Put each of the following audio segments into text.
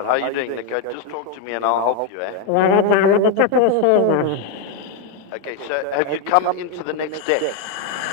Alright, how are you doing, Nico? Just talk to me and I'll help you, eh? Yeah, that's right. I'm at the top of the stairs now. Okay, so have you come into the next deck?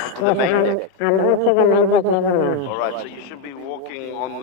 Onto the main deck? I'm onto the main deck level now. Alright, so you should be walking on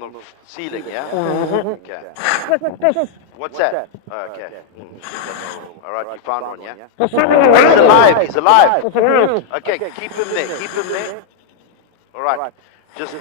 the ceiling, yeah? Yeah, Okay. What's that? Oh, okay. Shit, that's horrible. Alright, you found one, yeah? There's someone He's alive! He's alive! It's alive. Okay, keep him there, keep him there. Alright, just,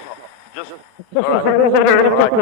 alright,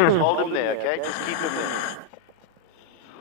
just hold him there, okay? Just keep him there.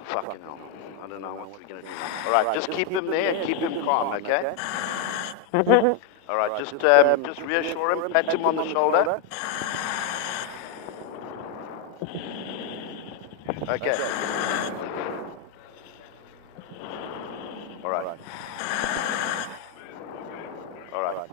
Fucking hell, I don't know what we're gonna do. Alright, just keep him there and keep him calm, okay? Alright, just reassure him, pat him on the shoulder. Okay. Alright. Alright.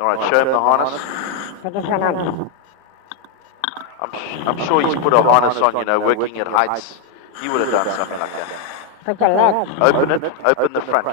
Alright, show him the harness. Put this one on. I'm sure he's put a harness on, you know, working at heights. He would have done something like that. Put your leg. Open it, open the front.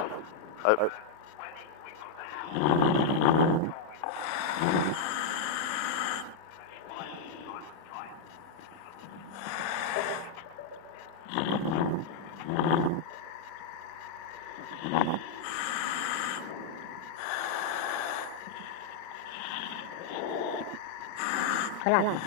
Pull on.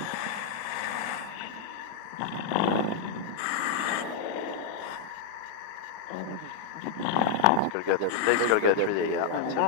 Leg's got to go through there, yeah, that's it.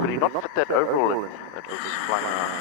Could he not fit that overall in? That was just flying around.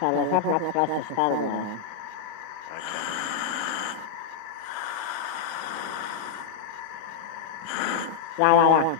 So there's not much place to stand now. Yeah.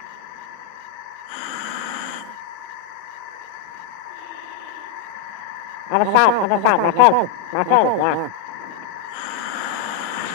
Other side, my friend, yeah.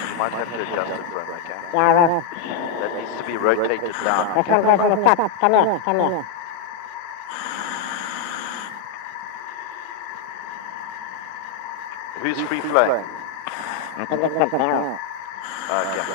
You might have to adjust it for him, okay? Yeah, I will. That needs to be rotated down. This one goes to the top. Come here. Who's free flowing? I think it's the barrel. Okay.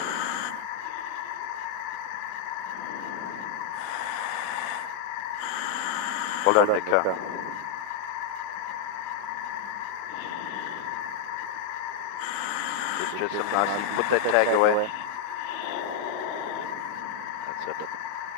Well done, Nico. Just dress him nicely. Put that tag away. That's it.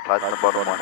Tighten the bottom one.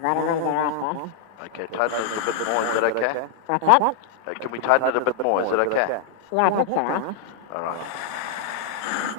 Bottom one's alright, Okay, tighten it a bit more. Is that okay? What's that? Can we tighten it a bit more? Is it okay? Yeah, I think so, right? Alright.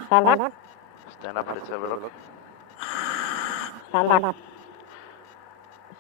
Stand up. Stand up, let's have a look. Stand up.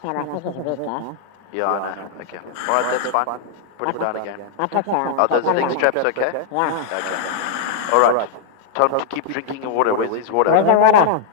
Sam, I think he's weak, eh? Yeah, I know. Okay. Alright, that's fine. Put him down again. I think so. Are those leg straps okay? Yeah. Okay. Alright. Tell him to keep drinking your water. Where's his water? Where's the water?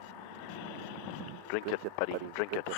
Drink it, buddy. Drink it.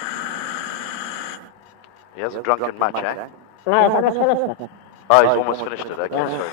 He hasn't drunken much, eh? No, he's almost finished it. Oh, he's almost finished it. Okay, sorry.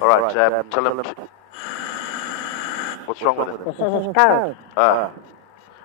Alright, tell him... What's wrong with it? He says it's cold.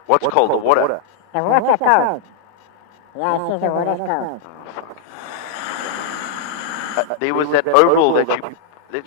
What's cold? The water? The water's cold. Yeah, he says the water's cold. Oh, fuck. There was that overall that you...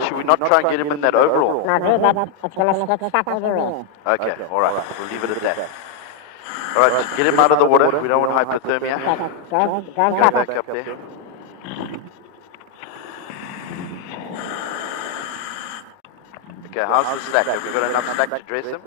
Should we not try and get him in that overall? No, read that. It's going to get stuck everywhere. Okay, alright. We'll leave it at that. Alright, get him out of the water. We don't want hypothermia. Go Go back up there. Okay, how's the slack? Have we got enough slack to dress him?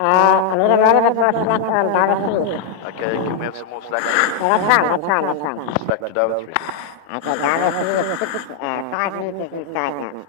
I need a little bit more slack on Dollar 3. Okay, can we have some more slack? Yeah, that's fine. Slack to Dollar 3. Okay, Dollar 3 is 5 meters inside now.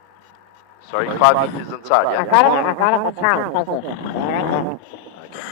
Sorry, 5 meters inside, yeah? I've got it, it's fine, thank you. Yeah, right there. Okay.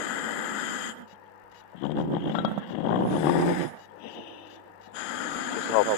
Just help.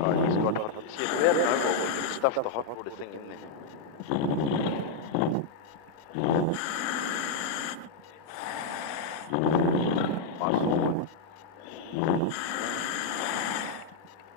Alright, he's got hot. See, if we had an overall, we could stuff the hot water thing in there. Nice one.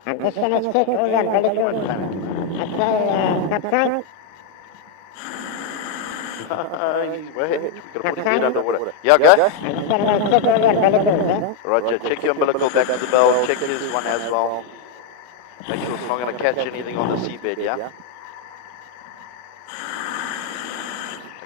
I'm just going to check all the umbilicals. Okay, stop sign. He's way ahead. We've got to put his head underwater. Yeah, go. I'm just going to go check all the umbilicals, Roger, check your umbilical back to the bell. Check his one as well. Make sure it's not going to catch anything on the seabed, yeah?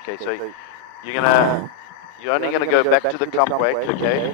Okay, so you're only going to go back to the clump wake, okay?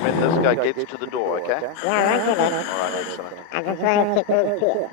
When this guy gets to the door, okay? Yeah, roger that. Alright, excellent. I just want to check all the here.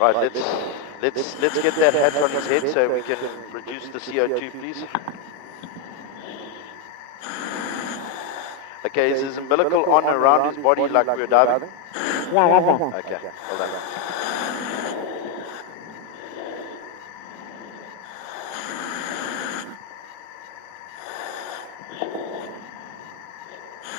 Right, let's get that hat on his head so we can reduce the CO2, please. Okay, is his umbilical on around his body like we're diving? Yeah, that's it. Okay, well done.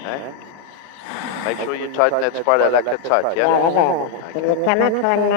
Okay. Make sure you tighten that spider like that tight, yeah? Yeah, that's it. Can you come up on,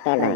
stand by.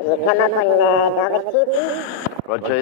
Can you come up on David too, please? Roger,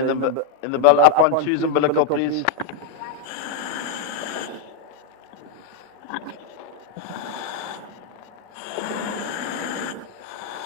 in the bell, up on two's umbilical, please.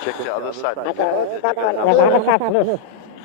Check the other side. Okay, we'll stop on the other side's loose.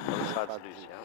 Other side's loose, yeah?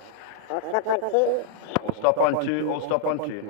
We'll stop on two. All stop on two, all stop on two.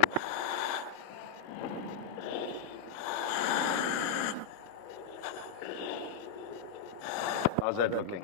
How's that looking?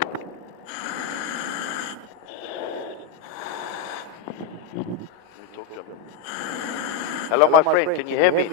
Hello, my friend, can you hear me?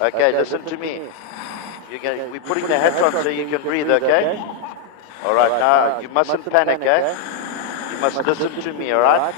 Okay, listen to me. We're putting the hat on so you can breathe, okay? Alright, now you mustn't panic, eh? You must listen to me, alright?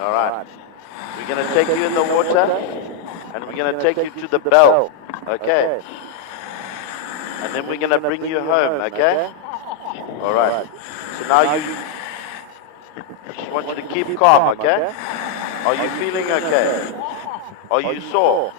Alright. We're going to take you in the water and we're going to take you to the bell, okay? And then we're going to bring you home, okay? Alright. So now I just want you to keep calm, okay? Are you feeling okay? Are you sore?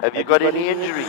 Have you got any injuries?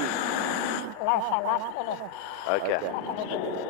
Okay.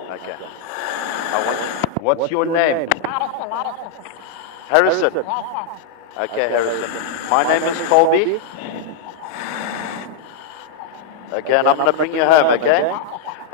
Okay. What's your name? Harrison. Okay, Harrison. My name is Colby. Okay, and I'm going to bring you home, okay?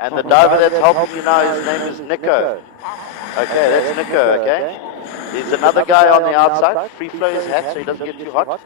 And the diver that's helping you now, his name is Nico. Okay, that's Nico, okay? There's another guy on the outside. Free flow his hat so he doesn't get too hot.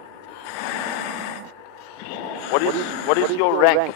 What is your rank?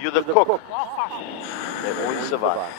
You're the cook. They always survive.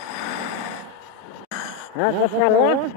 Hold this one here.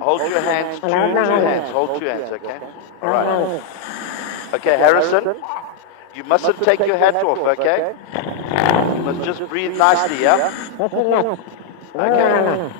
Hold your hands, two hands. Hold two hands, okay? Alright. Okay, Harrison, you mustn't take your hat off, okay? You must just breathe nicely, yeah? Okay.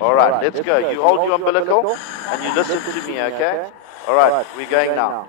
Alright, let's go. You hold your umbilical and you listen to me, okay? Alright, we're going now.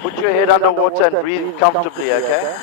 Put your head underwater and breathe comfortably, okay?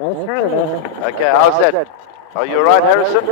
Okay, how's that? Are you alright, Harrison?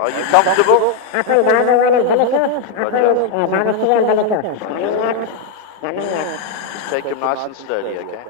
Are you comfortable? Up and down the one umbilical. Just take him nice and slowly, okay?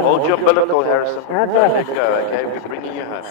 Hold your umbilical, Harrison. Don't let go, okay? We're bringing you home.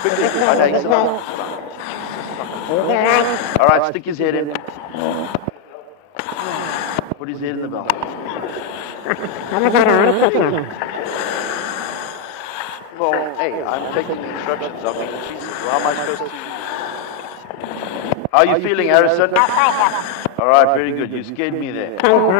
Quickly, I know, he's alive. Alright, stick his head in. Put his head in the bell. Well, hey, I'm taking the instructions. I mean, Jesus, how am I supposed to... How are you feeling, Harrison? Outside, All right, very good. You scared me there. All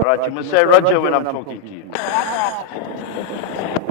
right, you must say Roger when I'm talking to you.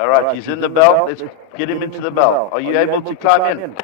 All right, he's in the bell. Let's get him into the bell. Are you able to climb in?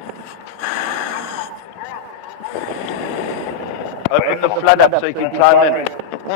Open the flood up so you can climb in.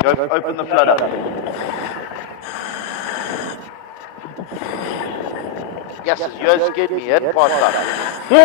Go open the flood up. Yes, you scared me. Head part up. He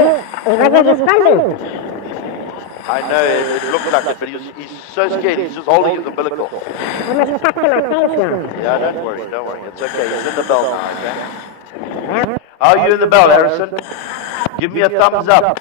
wasn't responding. I know, it looked like it, but he's so scared. He's just holding his umbilical. You must touch him on face now. Yeah, don't worry. It's okay. He's in the bell now, okay? Well, How are you in the bell, Harrison? Give me a thumbs up.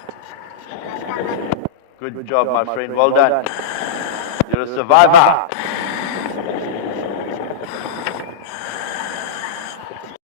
Good job, my friend. Well done. You're a survivor.